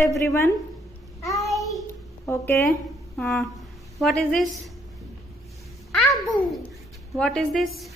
everyone. I Okay. What is this? apple. What is this?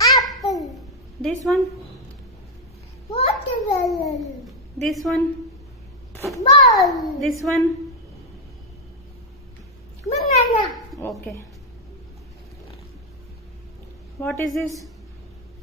Apple. This one? Watermelon. This one? Ball. This one? Banana. Okay. What is this?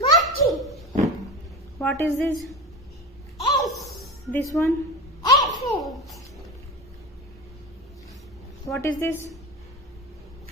Monkey. What is this? S. This one? Elephant. What is this?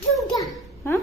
Sugar. Huh?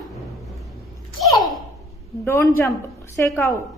Chill. Don't jump. Say cow.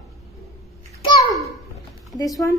Cow. This one?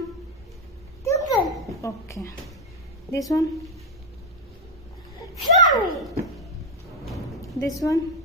Sugar. Okay. This one? Sorry. This one?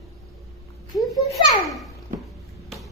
Sun.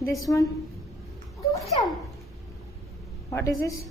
This one? Sun. What is this?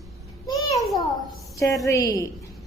Measles. Cherry.